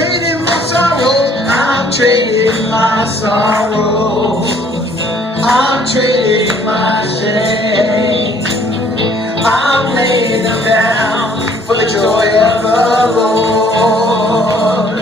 trading my sorrows. I'm trading my sorrows. I'm trading my shame. I'm laying them down for the joy of the Lord.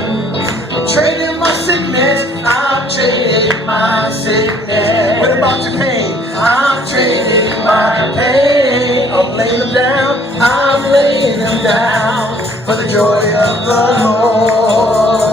I'm trading my sickness. I'm trading my sickness. What about your pain? I'm trading my pain. I'm laying them down. I'm laying them down for the joy of the Lord.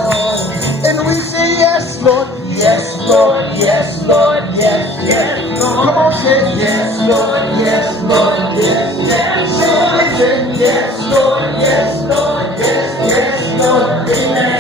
And we say yes, Lord. Yes, Lord. Yes, Lord. Yes, yes, Lord. Come on, say yes, Lord. Yes, Lord. Yes, yes, Lord. Say yes, Lord. Yes, Lord. Yes, yes, Lord. Amen.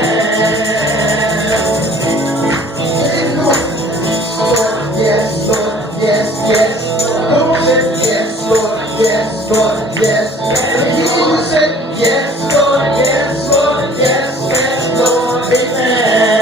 Yes, Lord, yes, yes. Come on, say yes, Lord, yes, Lord, yes. And you say yes, Lord, yes, Lord, yes, yes, Lord, amen.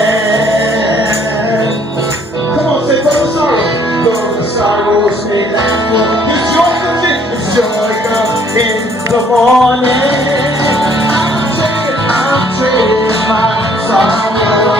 Come on, say for the sorrow. Though the sorrows may last for his joy comes in, his joy comes in the morning. I'm trading my sorrow.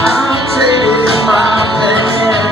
I'm trading my pain.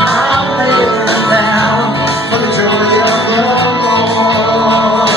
I'm laying down for the joy of the Lord.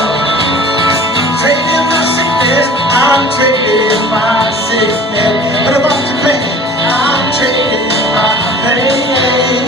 Trading my sickness, I'm trading my sickness. What about your pain? I'm trading my pain.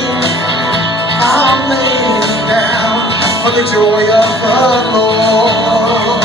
I'm laying down for the joy of the Lord.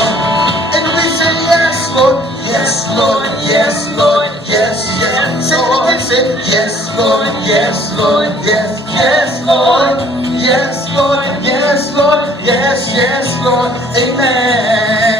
And we say yes, Lord, yes, Lord, yes, Lord, yes, yes. Say it again, say yes, Lord, yes, Lord, yes, yes, Lord, yes, Lord, yes, Lord, yes, yes, Lord, amen.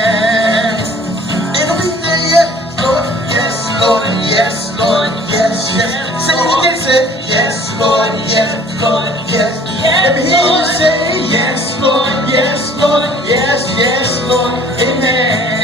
And we say yes, Lord, yes, Lord, yes, Lord, yes, yes. Say it again, say yes, Lord, yes, Lord, yes. Let me hear you say yes, Lord, yes, Lord, yes, yes, Lord, amen.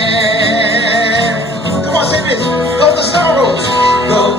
Come on, say this. Though the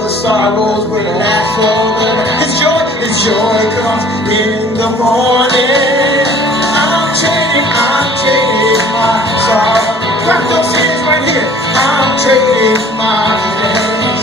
sorrows will last forever, his joy comes in the morning. I'm trading my sorrow. Clap those hands right here. I'm trading my pain.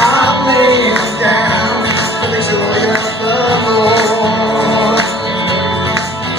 I'm laying down for the joy of the Lord.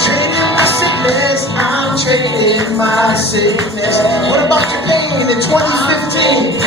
Trading my sickness, I'm trading my sickness. What about your pain in 2015?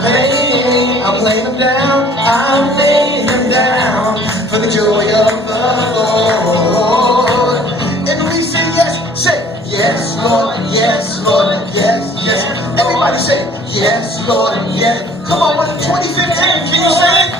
Pain, I'm laying them down, I'm laying them down for the joy of the Lord. And we say yes, Lord, yes, Lord, yes, yes. Everybody say yes, Lord, yes. Come on, with 2015, can you say it?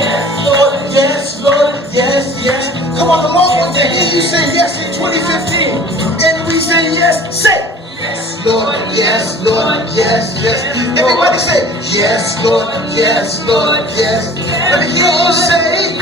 Yes, Lord, yes, Lord, yes, yes. Come on, the Lord wants to hear you say yes in 2015. And we say yes, say yes, Lord, yes, Lord, yes, yes. Everybody say yes, Lord, yes, Lord, yes. Let me hear you say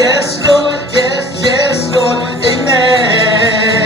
yes, Lord, yes, yes, Lord, amen.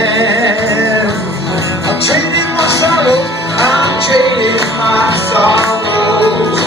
I'm trading my sorrows, I'm trading my sorrows.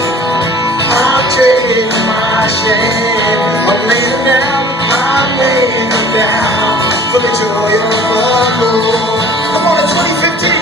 I'm trading my shame. I'm laying down, I'm laying down for the joy of the Lord. Come on, in 2015,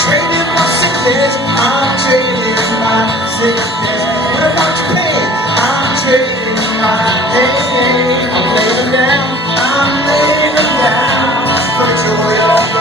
trading my sickness, I'm trading my sickness. What about your pain? I'm trading my pain. I'm laying down, I'm laying down for the joy of the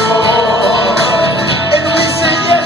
Lord. And we say yes,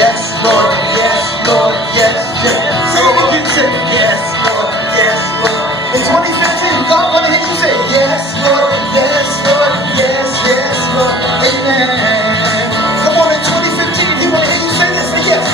yes, Lord, yes, Lord, yes, yes. Say it again, say yes, Lord, yes, Lord. In 2015, God want to hear you say yes, Lord, yes, Lord, yes, yes, Lord, amen. Come on, in 2015, He want to hear you say this, say yes,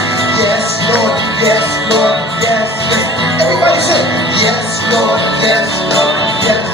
yes, Lord, yes, Lord, yes, yes. Everybody say yes, Lord, yes, Lord, yes.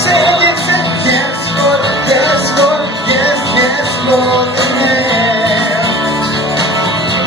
Say it again, say yes, Lord, yes, Lord, yes, yes, Lord, amen.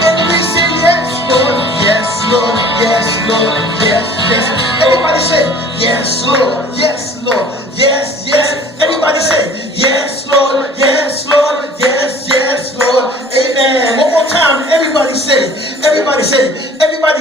And we say yes, Lord, yes, Lord, yes, Lord, yes, yes. Everybody say yes, Lord, yes, Lord, yes, yes. Everybody say yes, Lord, yes, Lord, yes, yes, Lord, amen. One more time, everybody say, everybody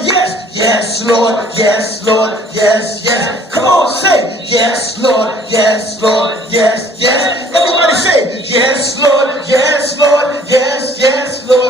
yes, yes, Lord, yes, Lord, yes, yes. Come on, say yes, Lord, yes, Lord, yes, yes. Everybody say yes, Lord, yes, Lord, yes, yes, Lord.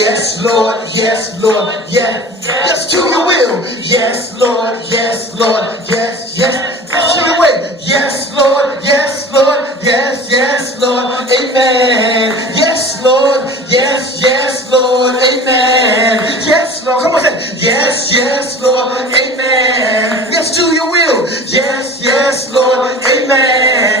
Yes, Lord, yes, Lord, yes. Yes to your will. Yes, Lord, yes, Lord, yes, yes. Yes to your way. Yes, Lord, yes, Lord, yes, yes, Lord. Amen. Yes, Lord, yes, yes, Lord. Amen. Yes, Lord. Come on, say, yes, yes, Lord. Amen. Yes to your will. Yes, yes, Lord. Amen.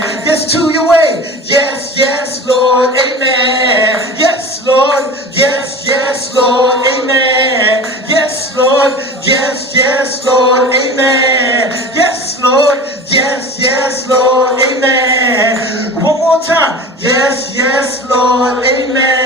Yes to your way. Yes, yes, Lord. Amen. Yes, Lord. Yes, yes, Lord. Amen. Yes, Lord. Yes, yes, Lord. Amen. Yes, Lord. Yes, yes, Lord. Amen. One more time. Yes, yes, Lord. Amen.